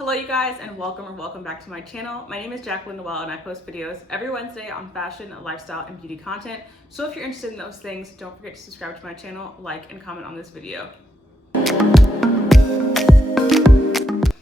Hello you guys, and welcome back to my channel. My name is Jacqueline Noel and I post videos every Wednesday on fashion, lifestyle, and beauty content. So if you're interested in those things, don't forget to subscribe to my channel, like, and comment on this video.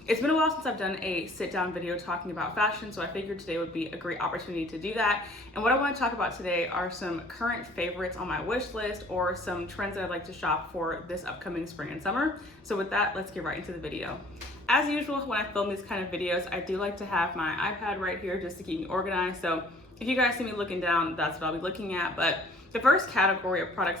It's been a while since I've done a sit-down video talking about fashion, so I figured today would be a great opportunity to do that. And what I want to talk about today are some current favorites on my wish list or some trends that I'd like to shop for this upcoming spring and summer. So with that, let's get right into the video. As usual, when I film these kind of videos, I do like to have my iPad right here just to keep me organized. So if you guys see me looking down, that's what I'll be looking at. But the first category of products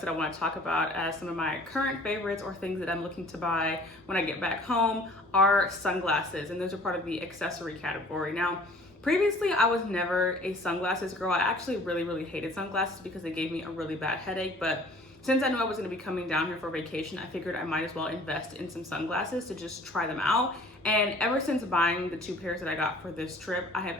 that I want to talk about as some of my current favorites or things that I'm looking to buy when I get back home are sunglasses, and those are part of the accessory category. Now, previously I was never a sunglasses girl. I actually really hated sunglasses because they gave me a really bad headache, but since I knew I was going to be coming down here for vacation, I figured I might as well invest in some sunglasses to just try them out. And ever since buying the 2 pairs that I got for this trip, I have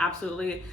absolutely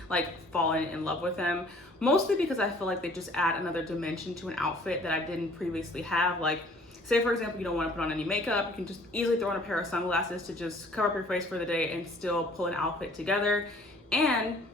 fallen in love with them. Mostly because I feel like they just add another dimension to an outfit that I didn't previously have. Like, say for example, you don't want to put on any makeup, you can just easily throw on a pair of sunglasses to just cover up your face for the day and still pull an outfit together. And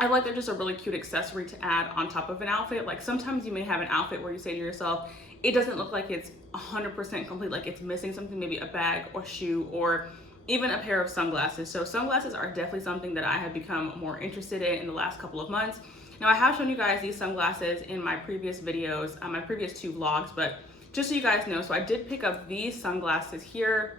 I like they're just a really cute accessory to add on top of an outfit. Like, sometimes you may have an outfit where you say to yourself, it doesn't look like it's 100% complete, like it's missing something, maybe a bag or shoe or even a pair of sunglasses. So sunglasses are definitely something that I have become more interested in the last couple of months. Now, I have shown you guys these sunglasses in my previous videos, my previous 2 vlogs, but just so you guys know, so I did pick up these sunglasses here,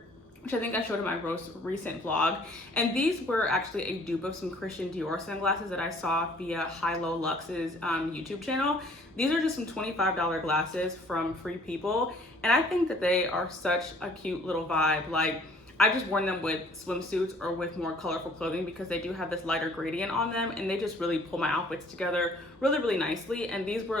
which I think I showed in my most recent vlog. And these were actually a dupe of some Christian Dior sunglasses that I saw via High Low Lux's YouTube channel. These are just some $25 glasses from Free People. And I think that they are such a cute little vibe. Like, I just worn them with swimsuits or with more colorful clothing because they do have this lighter gradient on them, and they just really pull my outfits together really nicely. And these were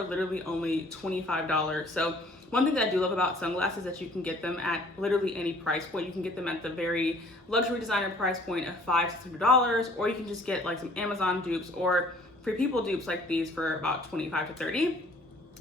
literally only $25. So one thing that I do love about sunglasses is that you can get them at literally any price point. You can get them at the very luxury designer price point of $500 to $600, or you can just get like some Amazon dupes or Free People dupes like these for about $25 to $30.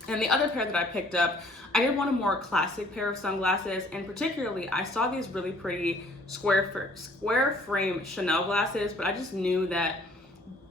And the other pair that I picked up, I did want a more classic pair of sunglasses, and particularly I saw these really pretty square frame Chanel glasses, but I just knew that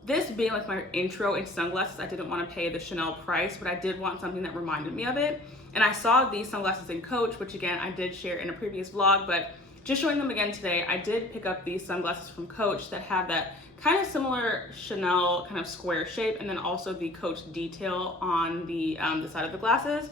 this being like my intro into sunglasses, I didn't want to pay the Chanel price, but I did want something that reminded me of it. And I saw these sunglasses in Coach, which again, I did share in a previous vlog, but just showing them again today, I did pick up these sunglasses from Coach that have that kind of similar Chanel kind of square shape, and then also the Coach detail on the side of the glasses.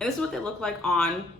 And this is what they look like on.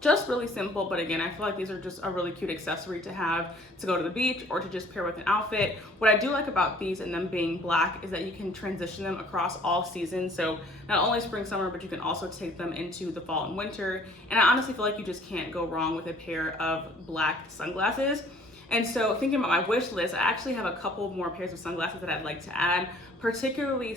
Just really simple, but again, I feel like these are just a really cute accessory to have to go to the beach or to just pair with an outfit. What I do like about these and them being black is that you can transition them across all seasons. So not only spring, summer, but you can also take them into the fall and winter. And I honestly feel like you just can't go wrong with a pair of black sunglasses. And so thinking about my wish list, I actually have a couple more pairs of sunglasses that I'd like to add, particularly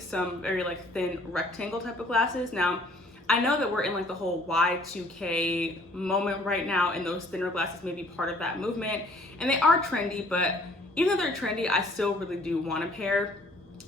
some very thin rectangle type of glasses. Now, I know that we're in the whole Y2K moment right now, and those thinner glasses may be part of that movement. And they are trendy, but even though they're trendy, I still really do want a pair.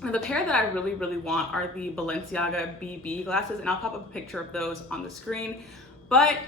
Now, the pair that I really want are the Balenciaga BB glasses, and I'll pop up a picture of those on the screen. But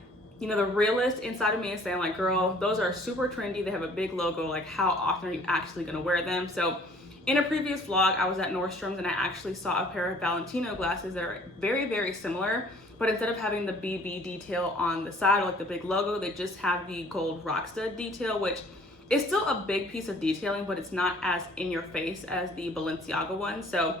you know, the realist inside of me is saying girl, those are super trendy. They have a big logo. How often are you actually gonna wear them? So in a previous vlog, I was at Nordstrom's and I actually saw a pair of Valentino glasses that are very similar, but instead of having the BB detail on the side or the big logo, they just have the gold rock stud detail, which is still a big piece of detailing, but it's not as in your face as the Balenciaga one. So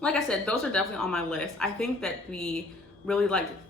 like I said, those are definitely on my list. I think that the really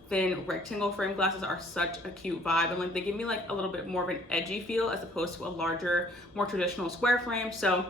thin rectangle frame glasses are such a cute vibe, and they give me a little bit more of an edgy feel as opposed to a larger, more traditional square frame. So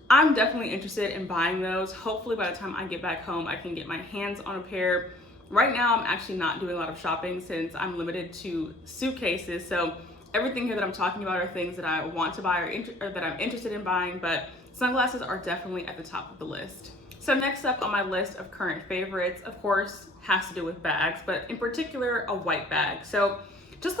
I'm definitely interested in buying those. Hopefully by the time I get back home, I can get my hands on a pair. Right now, I'm actually not doing a lot of shopping since I'm limited to suitcases. So everything here that I'm talking about are things that I want to buy or that I'm interested in buying, but sunglasses are definitely at the top of the list. So next up on my list of current favorites, of course, has to do with bags, but in particular, a white bag. So Just a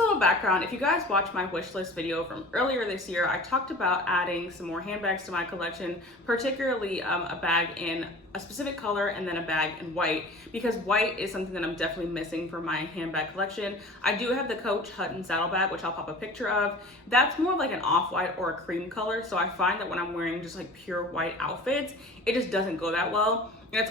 little background, if you guys watched my wish list video from earlier this year, I talked about adding some more handbags to my collection, particularly a bag in a specific color and then a bag in white, because white is something that I'm definitely missing from my handbag collection. I do have the Coach Hutton saddlebag, which I'll pop a picture of. That's more like an off-white or a cream color, so I find that when I'm wearing just like pure white outfits, it just doesn't go that well. And it's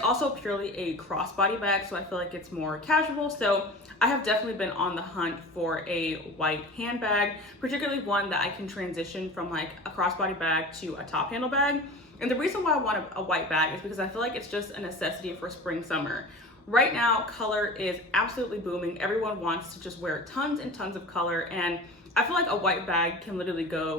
also purely a crossbody bag, so I feel like it's more casual. So I have definitely been on the hunt for a white handbag, particularly one that I can transition from like a crossbody bag to a top handle bag. And the reason why I want a white bag is because I feel like it's just a necessity for spring, summer. Right now, color is absolutely booming. Everyone wants to just wear tons and tons of color, and I feel like a white bag can literally go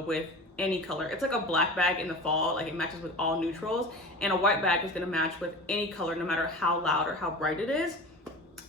with any color. It's like a black bag in the fall, like it matches with all neutrals, and a white bag is gonna match with any color, no matter how loud or how bright it is.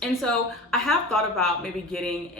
And so I have thought about maybe getting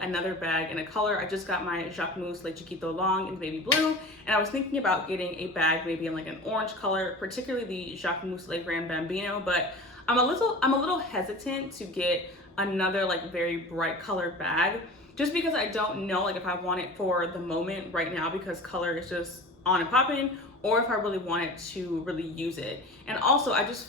another bag in a color. I just got my Jacquemus Le Chiquito Long in baby blue, and I was thinking about getting a bag maybe in like an orange color, particularly the Jacquemus Le Grand Bambino, but I'm a little hesitant to get another like very bright colored bag, just because I don't know like if I want it for the moment right now because color is just on and popping, or if I really wanted to really use it. And also I just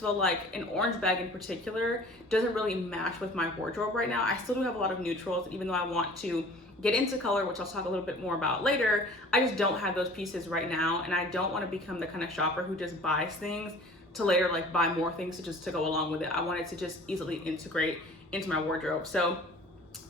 feel like an orange bag in particular doesn't really match with my wardrobe right now. I still do have a lot of neutrals, even though I want to get into color, which I'll talk a little bit more about later. I just don't have those pieces right now, and I don't want to become the kind of shopper who just buys things to later like buy more things to go along with it. I want it to just easily integrate into my wardrobe. So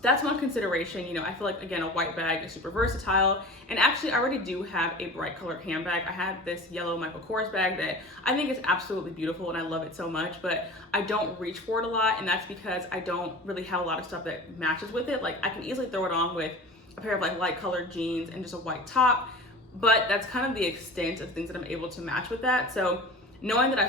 that's one consideration. You know, I feel like, again, a white bag is super versatile. And actually, I already do have a bright colored handbag. I have this yellow Michael Kors bag that I think is absolutely beautiful and I love it so much, but I don't reach for it a lot. And that's because I don't really have a lot of stuff that matches with it. Like, I can easily throw it on with a pair of like light colored jeans and just a white top, but that's kind of the extent of things that I'm able to match with that. So knowing that I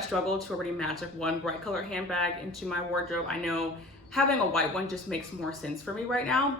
struggle to already match like one bright colored handbag into my wardrobe, I know having a white one just makes more sense for me right now.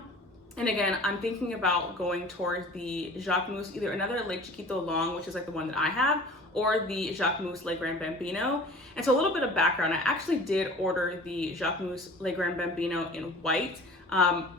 And again, I'm thinking about going towards the Jacquemus, either another Le Chiquito Long, which is like the one that I have, or the Jacquemus Le Grand Bambino. And so a little bit of background, I actually did order the Jacquemus Le Grand Bambino in white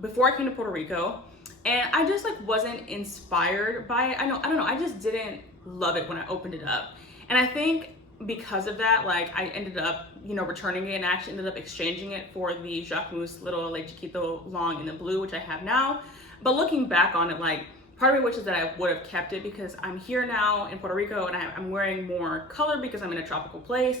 before I came to Puerto Rico. And I just like wasn't inspired by it. I don't know, I just didn't love it when I opened it up. And I think because of that, like I ended up, you know, returning it, and actually ended up exchanging it for the Jacquemus little Le Chiquito Long in the blue, which I have now. But looking back on it, like part of me wishes that I would have kept it because I'm here now in Puerto Rico and I'm wearing more color because I'm in a tropical place,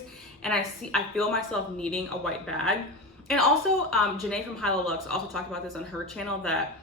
and I feel myself needing a white bag. And also, Janae from Hilo Lux also talked about this on her channel, that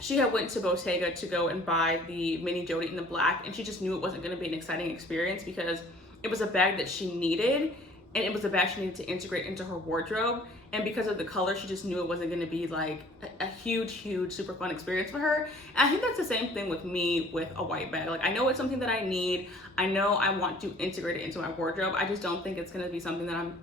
she had went to Bottega to go and buy the mini Jody in the black, and she just knew it wasn't going to be an exciting experience because it was a bag that she needed, and it was a bag she needed to integrate into her wardrobe. And because of the color, she just knew it wasn't gonna be like a huge, super fun experience for her. And I think that's the same thing with me with a white bag. Like, I know it's something that I need. I know I want to integrate it into my wardrobe. I just don't think it's gonna be something that I'm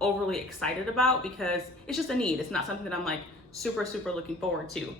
overly excited about because it's just a need. It's not something that I'm like super looking forward to.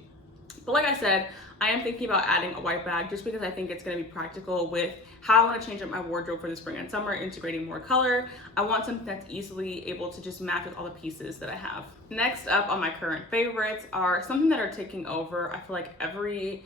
But like I said, I am thinking about adding a white bag just because I think it's going to be practical with how I want to change up my wardrobe for the spring and summer, integrating more color. I want something that's easily able to just match with all the pieces that I have. Next up on my current favorites are something that are taking over, I feel like, every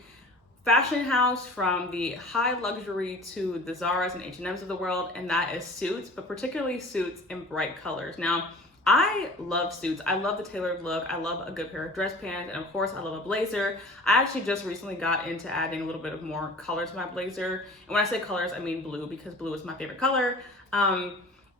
fashion house, from the high luxury to the Zaras and H&Ms of the world, and that is suits, but particularly suits in bright colors. Now, I love suits. I love the tailored look. I love a good pair of dress pants, and of course I love a blazer. I actually just recently got into adding a little bit of more color to my blazer. And when I say colors, I mean blue, because blue is my favorite color.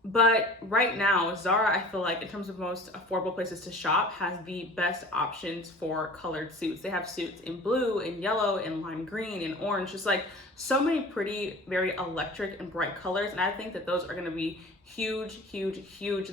But right now, Zara, I feel like, in terms of most affordable places to shop, has the best options for colored suits. They have suits in blue, in yellow, in lime green, in orange, just like so many pretty, very electric and bright colors. And I think that those are gonna be huge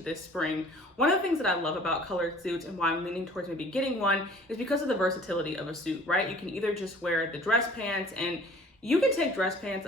this spring. One of the things that I love about colored suits, and why I'm leaning towards maybe getting one, is because of the versatility of a suit, right? You can either just wear the dress pants, and you can take dress pants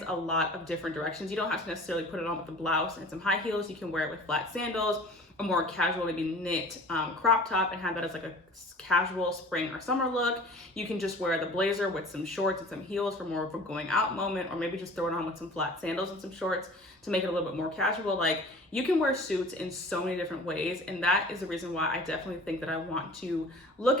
a lot of different directions. You don't have to necessarily put it on with a blouse and some high heels. You can wear it with flat sandals. a more casual, maybe knit crop top and have that as like a casual spring or summer look. You can just wear the blazer with some shorts and some heels for more of a going out moment, or maybe just throw it on with some flat sandals and some shorts to make it a little bit more casual. Like, you can wear suits in so many different ways, and that is the reason why I definitely think that I want to look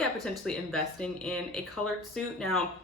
at potentially investing in a colored suit. Now,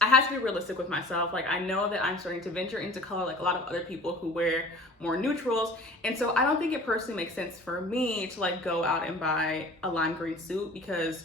I have to be realistic with myself. Like, I know that I'm starting to venture into color like a lot of other people who wear more neutrals. And so I don't think it personally makes sense for me to like go out and buy a lime green suit, because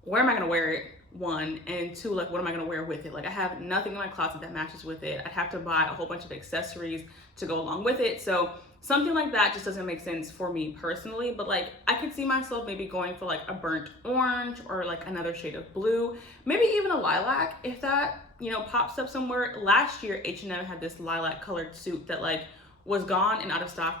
where am I gonna wear it? One, and two, like, what am I gonna wear with it? Like, I have nothing in my closet that matches with it. I'd have to buy a whole bunch of accessories to go along with it. So something like that just doesn't make sense for me personally. But like, I could see myself maybe going for like a burnt orange or like another shade of blue, maybe even a lilac if that, you know, pops up somewhere. Last year, H&M had this lilac colored suit that like was gone and out of stock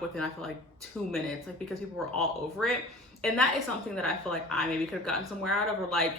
within, I feel like, 2 minutes, like, because people were all over it. And that is something that I feel like I maybe could have gotten somewhere out of. Or like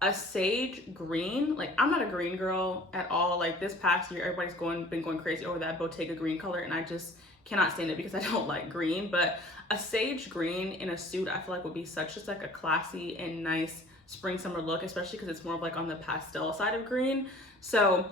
a sage green. Like, I'm not a green girl at all. Like, this past year, everybody's been going crazy over that Bottega green color, and I just cannot stand it because I don't like green. But a sage green in a suit, I feel like would be such just like a classy and nice spring summer look, especially because it's more of like on the pastel side of green. So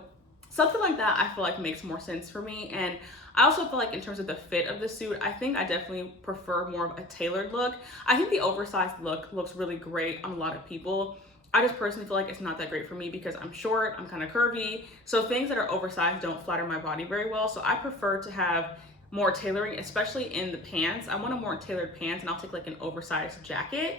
something like that I feel like makes more sense for me. And I also feel like in terms of the fit of the suit, I think I definitely prefer more of a tailored look. I think the oversized look looks really great on a lot of people. I just personally feel like it's not that great for me because I'm short, I'm kind of curvy. So things that are oversized don't flatter my body very well. So I prefer to have more tailoring, especially in the pants. I want a more tailored pants, and I'll take like an oversized jacket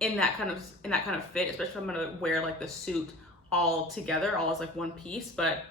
in that kind of fit, especially if I'm gonna wear like the suit all together, all as like one piece. But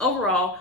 overall,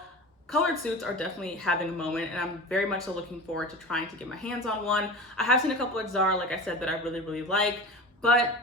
colored suits are definitely having a moment, and I'm very much so looking forward to trying to get my hands on one. I have seen a couple at Zara, like I said, that I really, really like, but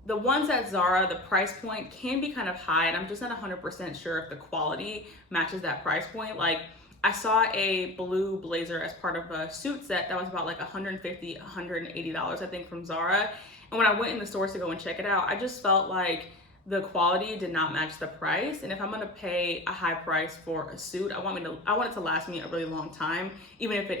the ones at Zara, the price point can be kind of high, and I'm just not 100% sure if the quality matches that price point. Like, I saw a blue blazer as part of a suit set that was about like $150, $180, I think, from Zara. And when I went in the stores to go and check it out, I just felt like the quality did not match the price. And if I'm gonna pay a high price for a suit, I want it to last me a really long time, even if it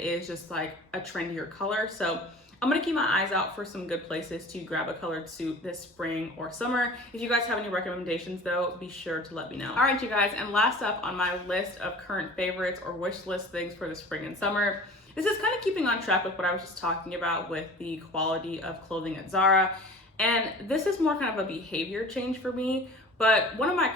is just like a trendier color. So I'm gonna keep my eyes out for some good places to grab a colored suit this spring or summer. If you guys have any recommendations though, be sure to let me know. All right, you guys, and last up on my list of current favorites or wish list things for the spring and summer, this is kind of keeping on track with what I was just talking about with the quality of clothing at Zara. And this is more kind of a behavior change for me, but one of my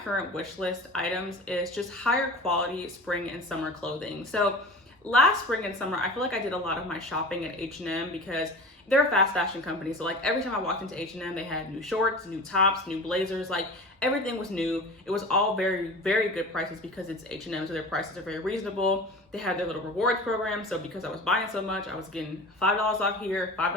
current wish list items is just higher quality spring and summer clothing. So last spring and summer, I feel like I did a lot of my shopping at H&M because they're a fast fashion company. So like every time I walked into H&M, they had new shorts, new tops, new blazers, like everything was new. It was all very, very good prices because it's H&M, so their prices are very reasonable. They had their little rewards program. So because I was buying so much, I was getting $5 off here, $5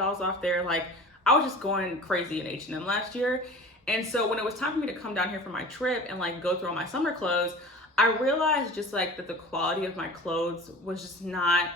off there. Like, I was just going crazy in H&M last year. And so when it was time for me to come down here for my trip and like go through all my summer clothes, I realized just like that the quality of my clothes was just not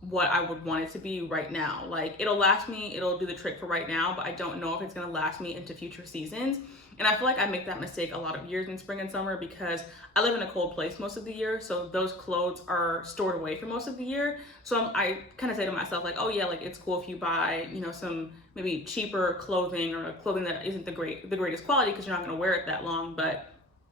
what I would want it to be right now. Like, it'll last me, it'll do the trick for right now, but I don't know if it's gonna last me into future seasons. And I feel like I make that mistake a lot of years in spring and summer because I live in a cold place most of the year. So those clothes are stored away for most of the year. So I kind of say to myself like, oh yeah, like it's cool if you buy, you know, some maybe cheaper clothing or clothing that isn't the greatest quality because you're not gonna wear it that long. But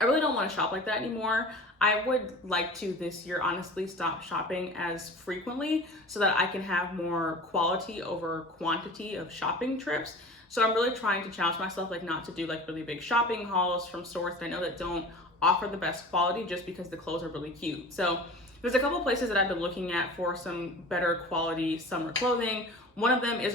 I really don't want to shop like that anymore. I would like to this year honestly stop shopping as frequently so that I can have more quality over quantity of shopping trips. So I'm really trying to challenge myself like not to do like really big shopping hauls from stores that I know that don't offer the best quality just because the clothes are really cute. So there's a couple places that I've been looking at for some better quality summer clothing. One of them is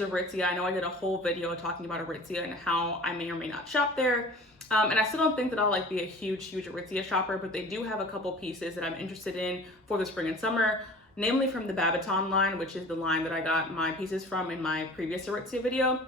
Aritzia. I know I did a whole video talking about Aritzia and how I may or may not shop there. And I still don't think that I'll like be a huge Aritzia shopper, but they do have a couple pieces that I'm interested in for the spring and summer, namely from the Babaton line, which is the line that I got my pieces from in my previous Aritzia video.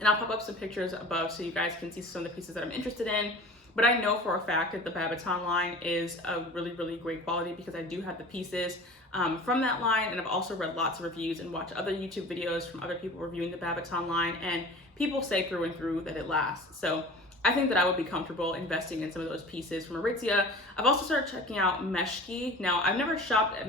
And I'll pop up some pictures above so you guys can see some of the pieces that I'm interested in. But I know for a fact that the Babaton line is a really, really great quality because I do have the pieces from that line. And I've also read lots of reviews and watched other YouTube videos from other people reviewing the Babaton line. And people say through and through that it lasts. So I think that I would be comfortable investing in some of those pieces from Aritzia. I've also started checking out Meshki. Now, I've never shopped at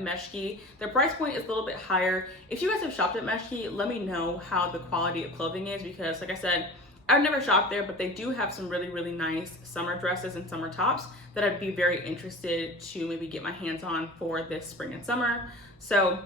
Meshki. Their price point is a little bit higher. If you guys have shopped at Meshki, let me know how the quality of clothing is, because like I said, I've never shopped there, but they do have some really, really nice summer dresses and summer tops that I'd be very interested to maybe get my hands on for this spring and summer. So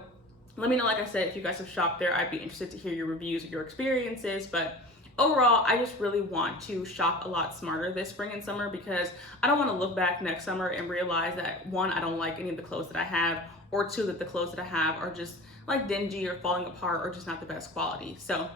let me know, like I said, if you guys have shopped there. I'd be interested to hear your reviews, your experiences, but overall, I just really want to shop a lot smarter this spring and summer, because I don't want to look back next summer and realize that, one, I don't like any of the clothes that I have, or two, that the clothes that I have are just like dingy or falling apart or just not the best quality. So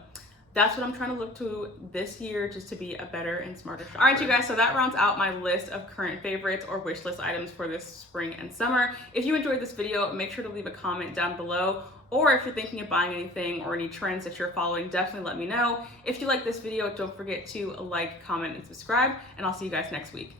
that's what I'm trying to look to this year, just to be a better and smarter shopper. All right, you guys, so that rounds out my list of current favorites or wish list items for this spring and summer. If you enjoyed this video, make sure to leave a comment down below. Or if you're thinking of buying anything or any trends that you're following, definitely let me know. If you like this video, don't forget to like, comment, and subscribe, and I'll see you guys next week.